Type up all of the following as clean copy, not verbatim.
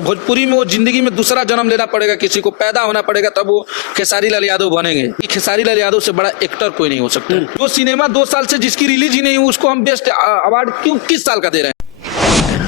भोजपुरी में वो जिंदगी में दूसरा जन्म लेना पड़ेगा, किसी को पैदा होना पड़ेगा, तब वो खेसारी लाल यादव बनेंगे। खेसारी लाल यादव से बड़ा एक्टर कोई नहीं हो सकता। जो सिनेमा 2 साल से जिसकी रिलीज ही नहीं हुई उसको हम बेस्ट अवार्ड क्यों किस साल का दे रहे हैं?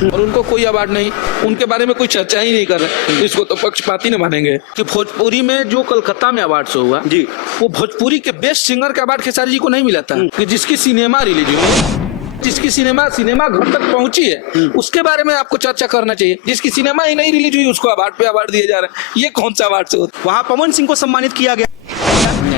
और उनको कोई अवार्ड नहीं, उनके बारे में कोई चर्चा ही नहीं कर रहे, इसको तो पक्षपाती न मानेंगे। कि भोजपुरी में जो कलकत्ता में अवार्ड से हुआ जी, वो भोजपुरी के बेस्ट सिंगर का अवार्ड खेसारी जी को नहीं मिला था। कि जिसकी सिनेमा रिलीज हुई, जिसकी सिनेमा घर तक पहुंची है, उसके बारे में आपको चर्चा करना चाहिए। जिसकी सिनेमा ही नहीं रिलीज हुई उसको अवार्ड पे अवार्ड दिए जा रहे हैं, ये कौन सा अवार्ड से होता? वहाँ पवन सिंह को सम्मानित किया गया,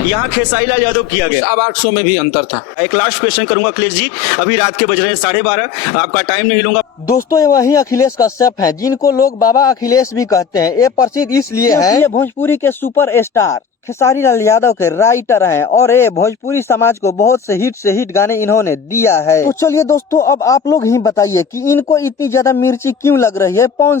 यहाँ खेसारी लाल यादव किया गया। अवार्ड शो में भी अंतर था। एक लास्ट क्वेश्चन करूंगा अखिलेश जी, अभी रात के बज रहे हैं 12:30, आपका टाइम नहीं लूंगा। दोस्तों ये वही अखिलेश कश्यप हैं जिनको लोग बाबा अखिलेश भी कहते हैं। ये प्रसिद्ध इसलिए है, ये भोजपुरी के सुपर स्टार खेसारी लाल यादव के राइटर हैं और ये भोजपुरी समाज को बहुत से हिट गाने इन्होंने दिया है। तो चलिए दोस्तों, अब आप लोग ही बताइए कि इनको इतनी ज्यादा मिर्ची क्यों लग रही है पवन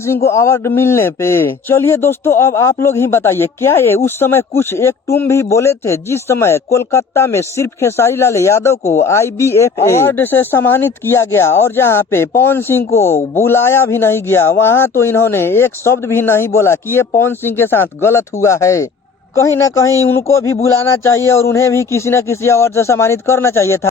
सिंह को अवार्ड मिलने पे। चलिए दोस्तों, अब आप लोग ही बताइए, क्या ये उस समय कुछ एक तुम भी बोले थे जिस समय कोलकाता में सिर्फ खेसारी लाल यादव को IBFA अवार्ड से सम्मानित किया गया और जहाँ पे पवन सिंह को बुलाया भी नहीं गया, वहाँ तो इन्होंने एक शब्द भी नहीं बोला कि ये पवन सिंह के साथ गलत हुआ है। कहीं ना कहीं उनको भी बुलाना चाहिए और उन्हें भी किसी न किसी अवार्ड से सम्मानित करना चाहिए था।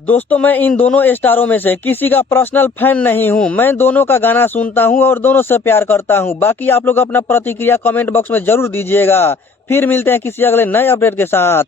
दोस्तों, मैं इन दोनों स्टारों में से किसी का पर्सनल फैन नहीं हूं, मैं दोनों का गाना सुनता हूं और दोनों से प्यार करता हूं। बाकी आप लोग अपना प्रतिक्रिया कमेंट बॉक्स में जरूर दीजिएगा। फिर मिलते हैं किसी अगले नए अपडेट के साथ।